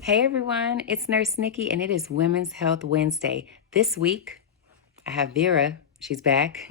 Hey everyone, it's Nurse Nikki and it is Women's Health Wednesday. This week, I have Vera, she's back,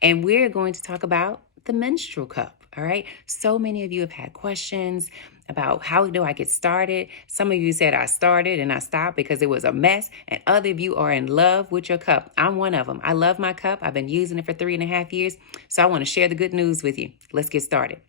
and we're going to talk about the menstrual cup, all right? So many of you have had questions about how do I get started. Some of you said I started and I stopped because it was a mess, and other of you are in love with your cup. I'm one of them. I love my cup. I've been using it for 3.5 years, so I want to share the good news with you. Let's get started.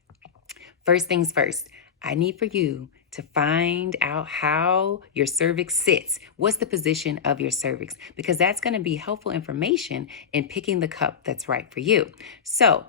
First things first, I need for you to find out how your cervix sits. What's the position of your cervix? Because that's going to be helpful information in picking the cup that's right for you. So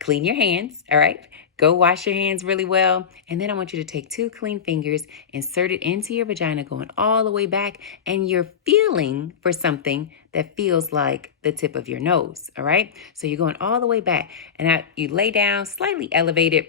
clean your hands, all right? Go wash your hands really well. And then I want you to take 2 clean fingers, insert it into your vagina, going all the way back. And you're feeling for something that feels like the tip of your nose, all right? So you're going all the way back. And now you lay down, slightly elevated,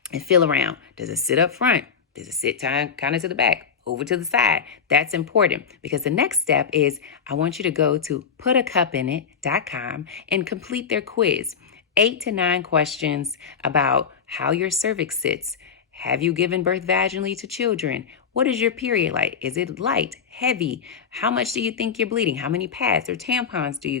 and feel around. Does it sit up front? Does it sit kind of to the back? Over to the side? That's important because the next step is I want you to go to putacupinit.com and complete their quiz. 8 to 9 questions about how your cervix sits. Have you given birth vaginally to children? What is your period like? Is it light, heavy? How much do you think you're bleeding? How many pads or tampons do you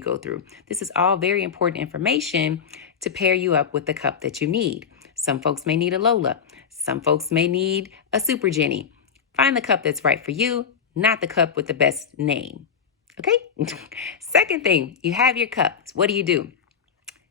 go through? This is all very important information to pair you up with the cup that you need. Some folks may need a Lola. Some folks may need a Super Jenny. Find the cup that's right for you, not the cup with the best name. Okay? Second thing, you have your cups. What do?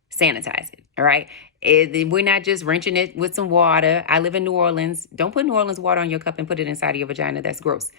Sanitize it, all right? We're not just rinsing it with some water. I live in New Orleans. Don't put New Orleans water on your cup and put it inside of your vagina. That's gross.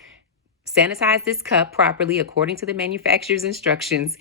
Sanitize this cup properly according to the manufacturer's instructions,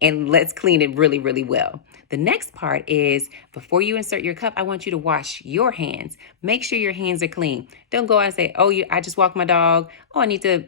and let's clean it really, really well. The next part is before you insert your cup, I want you to wash your hands. Make sure your hands are clean. Don't go out and say, I just walked my dog. Oh, I need to,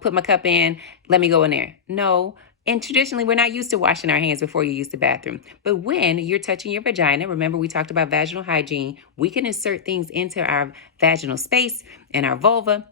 put my cup in. Let me go in there. No. And traditionally, we're not used to washing our hands before you use the bathroom. But when you're touching your vagina, remember we talked about vaginal hygiene, we can insert things into our vaginal space and our vulva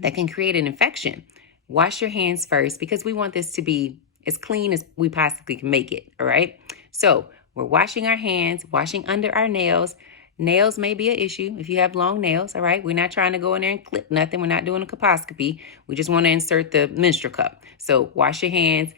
that can create an infection. Wash your hands first because we want this to be as clean as we possibly can make it, all right? So we're washing our hands, washing under our nails. Nails may be an issue if you have long nails, all right? We're not trying to go in there and clip nothing. We're not doing a colposcopy. We just want to insert the menstrual cup. So wash your hands.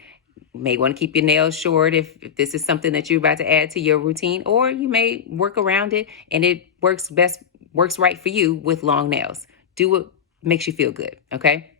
You may want to keep your nails short if this is something that you're about to add to your routine, or you may work around it and it works right for you with long nails. Do what makes you feel good, okay?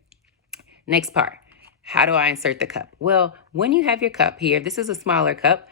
Next part. How do I insert the cup? Well, when you have your cup here, this is a smaller cup.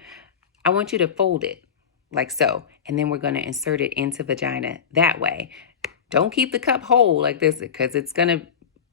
I want you to fold it like so, and then we're going to insert it into vagina that way. Don't keep the cup whole like this because it's going to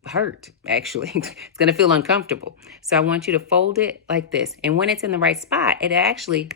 hurt, actually. It's going to feel uncomfortable. So I want you to fold it like this. And when it's in the right spot, it actually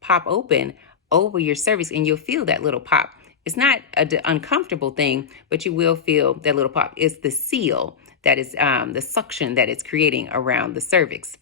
pop open over your cervix and you'll feel that little pop. It's not an uncomfortable thing, but you will feel that little pop. It's the seal that is the suction that it's creating around the cervix.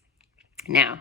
Now,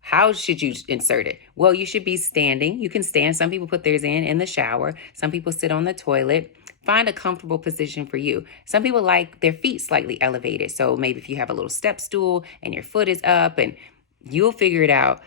how should you insert it? Well, you should be standing. You can stand. Some people put theirs in the shower. Some people sit on the toilet. Find a comfortable position for you. Some people like their feet slightly elevated. So maybe if you have a little step stool and your foot is up, and you'll figure it out.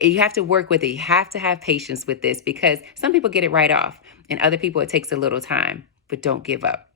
You have to work with it. You have to have patience with this because some people get it right off and other people it takes a little time, but don't give up.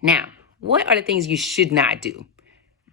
Now, what are the things you should not do?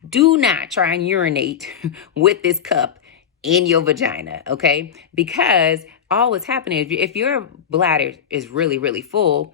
Do not try and urinate with this cup in your vagina, okay? Because all what's happening is if your bladder is really, really full,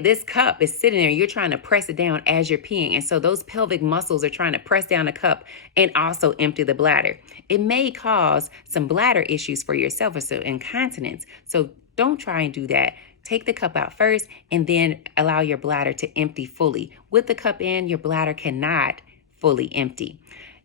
this cup is sitting there, you're trying to press it down as you're peeing. And so those pelvic muscles are trying to press down the cup and also empty the bladder. It may cause some bladder issues for yourself, or so incontinence. So don't try and do that. Take the cup out first and then allow your bladder to empty fully. With the cup in, your bladder cannot fully empty.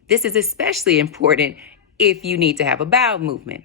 This is especially important if you need to have a bowel movement.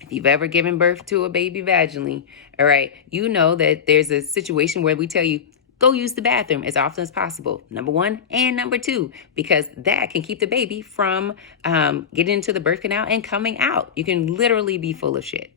If you've ever given birth to a baby vaginally, all right, you know that there's a situation where we tell you, go use the bathroom as often as possible. Number 1 and number 2, because that can keep the baby from getting into the birth canal and coming out. You can literally be full of shit.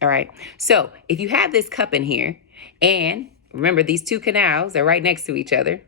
All right. So if you have this cup in here, and remember these 2 canals are right next to each other,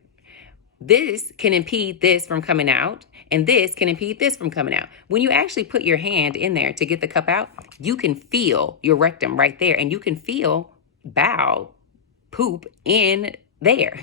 this can impede this from coming out, and this can impede this from coming out. When you actually put your hand in there to get the cup out, you can feel your rectum right there, and you can feel bowel poop in there.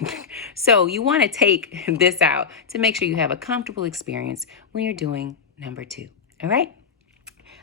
So you want to take this out to make sure you have a comfortable experience when you're doing number 2. All right?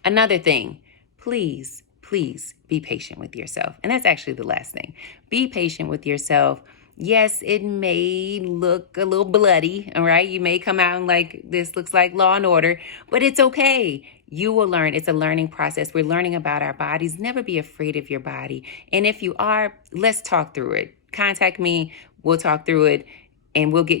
Another thing, please, please be patient with yourself. And that's actually the last thing. Be patient with yourself. Yes, it may look a little bloody, all right? You may come out and like, this looks like Law and Order, but it's okay. You will learn. It's a learning process. We're learning about our bodies. Never be afraid of your body. And if you are, let's talk through it. Contact me. We'll talk through it, and we'll get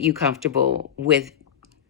you comfortable with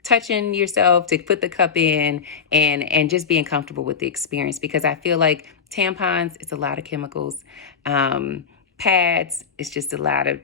touching yourself to put the cup in, and just being comfortable with the experience, because I feel like tampons, it's a lot of chemicals. Pads, it's just a lot of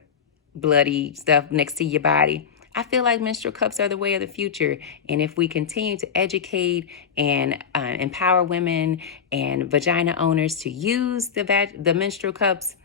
bloody stuff next to your body. I feel like menstrual cups are the way of the future. And if we continue to educate and empower women and vagina owners to use the menstrual cups,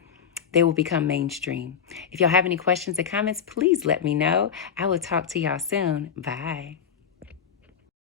they will become mainstream. If y'all have any questions or comments, please let me know. I will talk to y'all soon. Bye.